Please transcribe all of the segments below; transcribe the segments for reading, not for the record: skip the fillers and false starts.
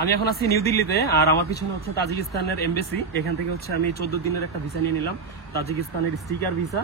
আমি এখন আছি নিউ দিল্লিতে, আর আমার পিছনে হচ্ছে তাজিকিস্তানের এমবেসি। এখান থেকে হচ্ছে আমি 14 দিনের একটা ভিসা নিয়ে নিলাম, তাজিকিস্তানের স্টিকার ভিসা।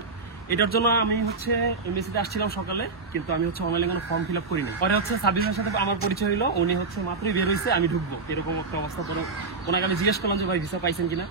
এটার জন্য আমি হচ্ছে এমবেসিতে আসছিলাম সকালে, কিন্তু আমি হচ্ছে অনলাইনে কোনো ফর্ম ফিল আপ করিনি। পরে হচ্ছে সাবিরের সাথে আমার পরিচয় হলো, উনি হচ্ছে মাত্রই বের হয়েছে আমি ঢুকবো এরকম একটা অবস্থা। পরে ওনাকে আমি জিজ্ঞেস করলাম যে ভাই ভিসা পাইছেন কিনা।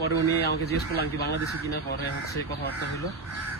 পরে উনি আমাকে জিজ্ঞেস করলাম কি বাংলাদেশি কিনা। পরে হচ্ছে কথাবার্তা হলো,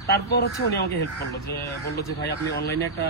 তারপর হচ্ছে উনি আমাকে হেল্প করলো, যে বললো যে ভাই আপনি অনলাইনে একটা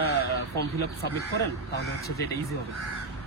ফর্ম ফিল আপ সাবমিট করেন, তাহলে হচ্ছে যে এটা ইজি হবে।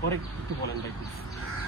পরে একটু বলেন ভাই প্লিজ,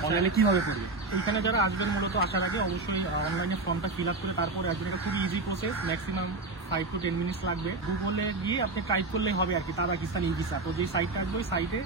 অনলাইনে কিভাবে করবে? এইখানে যারা আসবেন মূলত আসার আগে অবশ্যই অনলাইনে ফর্মটা ফিল আপ করে তারপরে আসবেন। এটা খুবই easy process, maximum 5 to 10 minutes লাগবে। গুগলে গিয়ে আপনি টাইপ করলেই হবে আর কি তাজিকিস্তান ই ভিসা। তো যেই সাইটটা আসবে ওই সাইটে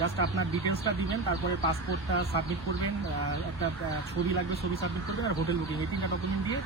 জাস্ট আপনার ডিটেলসটা দিবেন, তারপরে পাসপোর্টটা সাবমিট করবেন, একটা ছবি লাগবে, ছবি সাবমিট করবেন, আর হোটেল বুকিং, এই 3টা ডকুমেন্ট দিয়ে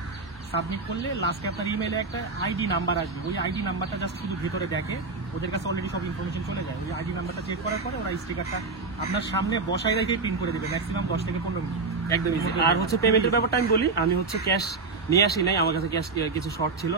সাবমিট করলে লাস্টে আপনার ইমেইলে একটা আইডি নাম্বার আসবে। ওই আইডি নাম্বারটা জাস্ট শুধু ভেতরে দেখে, ওদের কাছে অলরেডি সব ইনফরমেশন চলে যায়। ওই আইডি নাম্বারটা চেক করার পরে ওরা স্টিকারটা আপনার সামনে বসাই রেখেই প্রিন্ট করে দেবে, ম্যাক্সিমাম 10 থেকে 15 মিনিট। একদম ইজি। আর হচ্ছে পেমেন্টের ব্যাপারটা আমি বলি, আমি হচ্ছে ক্যাশ নিয়ে আসি নাই, আমার কাছে ক্যাশ কিছু শর্ট ছিল।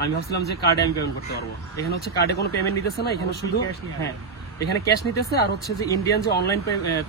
আমি ভাবছিলাম যে কার্ডে আমি পেমেন্ট করতে পারবো। এখানে হচ্ছে কার্ডে কোনো পেমেন্ট নিতেছে না, এখানে শুধু হ্যাঁ এখানে ক্যাশ নিতেছে, আর হচ্ছে যে ইন্ডিয়ান যে অনলাইন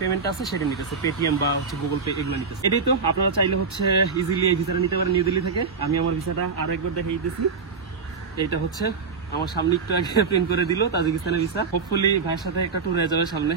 পেমেন্ট আছে সেটা নিতেছে, পেটিএম বা হচ্ছে গুগল পে এগুলো নিতেছে। এটাই তো, আপনারা চাইলে হচ্ছে ইজিলি এই ভিসাটা নিতে পারেন নিউ দিল্লি থেকে। আমি আমার ভিসাটা আরো একবার দেখিয়ে দিতেছি। এইটা হচ্ছে আমার সামনে একটু আগে প্রিন্ট করে দিল তাজিকিস্তানের ভিসা। হোপফুলি ভাইয়ের সাথে একটা ট্যুর হয়ে যাবে সামনে।